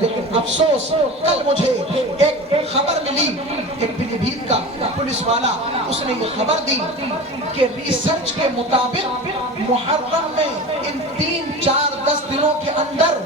لیکن افسوس کل مجھے ایک خبر ملی، ایک پیلی بھیت کا پولیس والا اس نے یہ خبر دی کہ ریسرچ کے مطابق محرم میں ان 3-4-10 دنوں کے اندر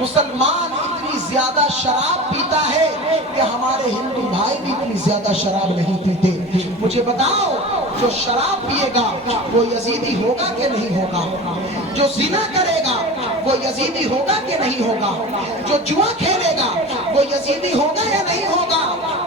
مسلمان اتنی زیادہ شراب پیتا ہے کہ ہمارے ہندو بھائی بھی اتنی زیادہ شراب نہیں پیتے۔ مجھے بتاؤ، جو شراب پیے گا وہ یزیدی ہوگا کہ نہیں ہوگا؟ جو زنا کرے گا وہ یزیدی ہوگا کہ نہیں ہوگا؟ جو جوا کھیلے گا وہ یزیدی ہوگا یا نہیں ہوگا؟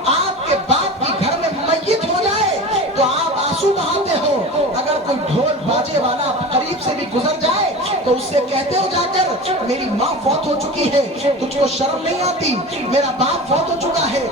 آپ کے باپ کی گھر میں میت ہو جائے تو آپ آنسو بہاتے ہو، اگر کوئی ڈھول باجے والا قریب سے بھی گزر جائے تو اس سے کہتے ہو جا کر میری ماں فوت ہو چکی ہے، تجھ کو شرم نہیں آتی؟ میرا باپ فوت ہو چکا ہے،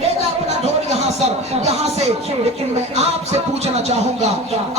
لے جا اپنا ڈھول یہاں سے۔ لیکن میں آپ سے پوچھنا چاہوں گا،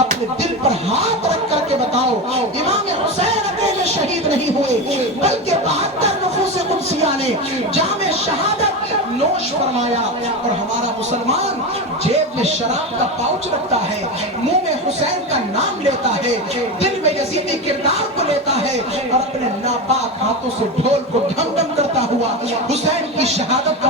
اپنے دل پر ہاتھ رکھ کر کے بتاؤ، امام حسین اکیلے شہید نہیں ہوئے بلکہ 72 نفوس قدسیہ نے جام شہادت نوش فرمایا، اور ہمارا مسلمان جیب میں شراب کا پاؤچ رکھتا ہے، منہ میں حسین کا نام لیتا ہے، دل میں یزیدی کردار کو لیتا ہے، اور اپنے ناپاک ہاتھوں سے ڈھول کو ڈھم ڈھم کرتا ہوا حسین کی شہادت کا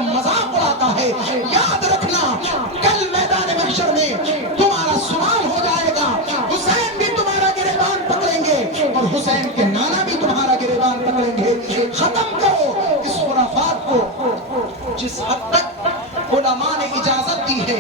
مذاق اڑاتا ہے۔ یاد رکھنا، کل میدان محشر میں تمہارا سوال ہو جائے گا، حسین بھی تمہارا گریبان پکڑیں گے اور حسین کے نانا بھی تمہارا گریبان پکڑیں گے۔ ختم کرو اس خرافات کو۔ جس حد تک علماء نے اجازت دی ہے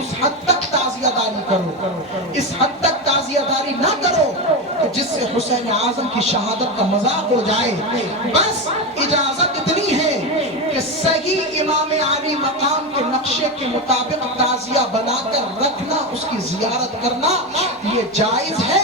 اس حد تک تعزیہ داری کرو، اس حد تک تعزیہ داری نہ کرو کہ جس سے حسین اعظم کی شہادت کا مذاق ہو جائے۔ بس اجازت اتنی ہے کہ صحیح امام علی مقام کے نقشے کے مطابق تعزیہ بنا کر رکھنا، اس کی زیارت کرنا یہ جائز ہے۔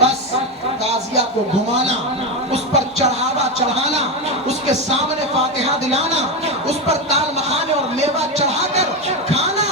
بس تعزیہ کو گھمانا، اس پر چڑھاوا چڑھانا، اس کے سامنے فاتحہ دلانا، اس پر تال مخانے اور میوہ چڑھا کر کھانا،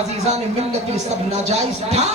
عزیزان ملت، یہ سب ناجائز تھا،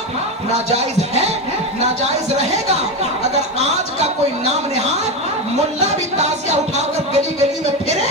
ناجائز ہے، ناجائز رہے گا۔ اگر آج کا کوئی نام نہاد ملا بھی تعزیہ اٹھا کر گلی گلی میں پھرے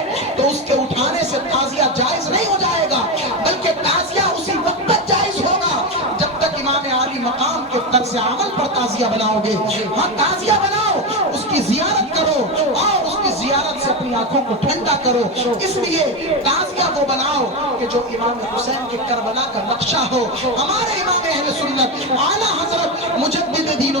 تو اس کے اٹھانے سے تعزیہ جائز نہیں ہو جائے گا، بلکہ تعزیہ اسی وقت تک جائز ہوگا جب تک امام عالی مقام کے طرز عمل پر تعزیہ بناؤ گے۔ ہاں، تعزیہ بناؤ، اس کی زیارت کرو اور اس کی زیارت سے اپنی آنکھوں کو ٹھنڈا کرو۔ اس لیے تعزیہ وہ بناؤ کہ جو امام حسین کے کربلا کا نقشہ ہو۔ ہمارے امام اہل سنت اعلیٰ حضرت مجدد دین و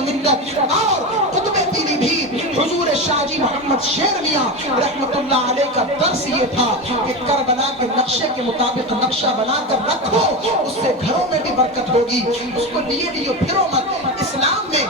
ملت اور قطب پیلی بھیت حضور شاہ جی محمد شیر میاں رحمت اللہ علیہ کا درس یہ تھا کہ کربلا کے نقشے کے مطابق نقشہ بنا کر رکھو، اس سے گھروں میں بھی برکت ہوگی۔ اس کو لیے پھرو مت۔ اسلام میں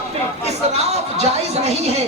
اسراف جائز نہیں ہے۔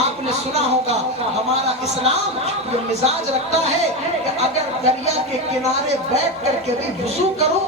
آپ نے سنا ہوگا ہمارا اسلام یہ مزاج رکھتا ہے کہ اگر دریا کے کنارے بیٹھ کر کے بھی وضو کرو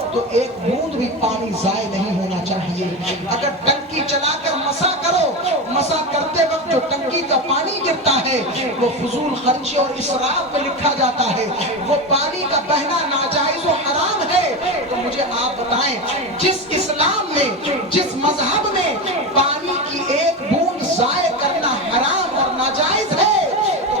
تو ایک بوند بھی پانی ضائع نہیں ہونا چاہیے۔ اگر ٹنکی چلا کر مسا کرو، مسا کرتے وقت جو ٹنکی کا پانی گرتا ہے وہ فضول خرچی اور اسراف میں لکھا جاتا ہے، وہ پانی کا بہنا ناجائز و حرام ہے۔ تو مجھے آپ بتائیں، جس اسلام میں، جس مذہب میں پانی کی ایک بوند ضائع کرنا حرام اور ناجائز ہے، تو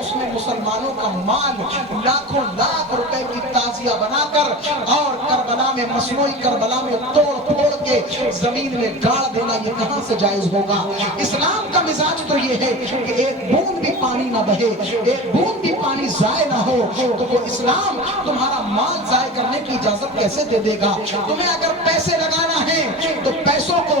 اس میں مسلمانوں کا مال لاکھوں لاکھ روپے کی تعزیہ بنا کر اور کربلا میں، مصنوعی کربلا میں توڑ پھوڑ کے زمین میں گاڑ دینا یہ کہاں سے جائز ہوگا؟ اسلام کا مزاج تو یہ ہے کہ ایک بوند بھی پانی نہ بہے، ایک بوند بھی پانی ضائع نہ ہو۔ تو وہ اسلام تمہارا مال ضائع کرنے کی اجازت کیسے دے دے گا؟ تمہیں اگر پیسے لگانا ہے تو پیسوں کو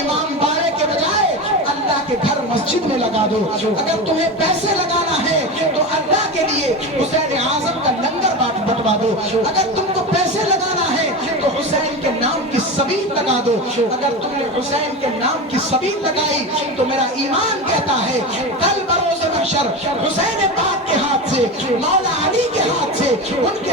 امام باڑے کے بجائے اللہ کے گھر مسجد میں لگا دو۔ اگر تمہیں پیسے لگانا ہے تو اللہ کے لیے حسین اعظم کا لنگر بٹوا دو۔ اگر تم کو پیسے لگانا ہے تو حسین کے نام کی سبیل لگا دو۔ اگر تم نے حسین کے نام کی سبیل لگائی تو میرا ایمان کہتا ہے کل بروز محشر حسین پاک کے ہاتھ سے، مولا علی کے ہاتھ سے، ان کے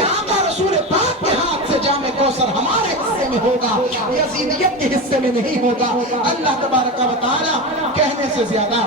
آقا رسول پاک کے ہاتھ سے جام کوثر ہمارے حصے میں ہوگا، یزیدیت کے حصے میں نہیں ہوگا۔ اللہ تبارک و تعالی کہنے سے زیادہ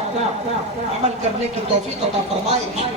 عمل کرنے کی توفیق عطا فرمائے۔